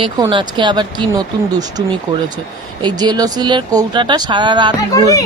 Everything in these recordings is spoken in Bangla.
দেখুন আজকে আবার কি নতুন দুষ্টুমি করেছে। এই জেলোসিলের কৌটাটা সারা রাত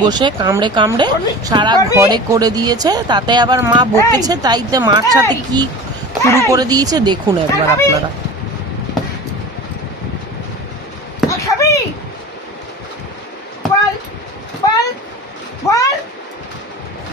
বসে কামড়ে কামড়ে সারা ঘরে করে দিয়েছে, তাতে আবার মা বকেছে, তাইতে মার সাথে কি শুরু করে দিয়েছে দেখুন একবার আপনারা।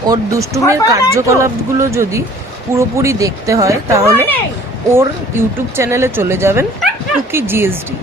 ওর দুষ্টুমির কার্যকলাপগুলো যদি পুরোপুরি দেখতে হয় তাহলে ওর ইউটিউব চ্যানেলে চলে যাবেন, কুকি জিএসডি।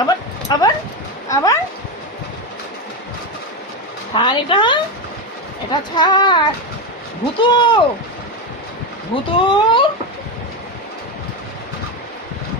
আবার আবার আবার ছাড়, এটা ছাড়। ভূতু ভূতু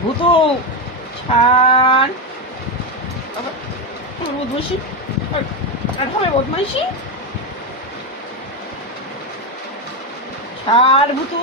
ভূতু ছাড়। বদমাইশি আর হবে, বদমাইশি ছাড়। ভূতু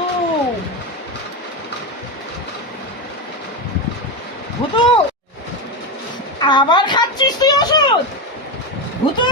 ভূতু আবার খাচ্ছিস তুই ওষুধ? ভূতু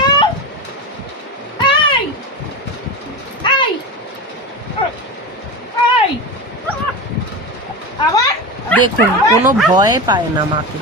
দেখুন কোনো ভয় পায় না মাকে।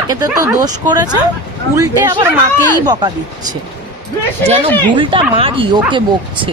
একেতে তো দোষ করেছে, উল্টে আবার মাকেই বকা দিচ্ছে, যেন ভুলটা মারই ওকে বকছে।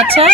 আচ্ছা,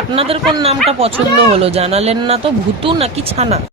আপনাদের কোন নামটা পছন্দ হলো জানালেন না তো, ভূতু নাকি ছানা?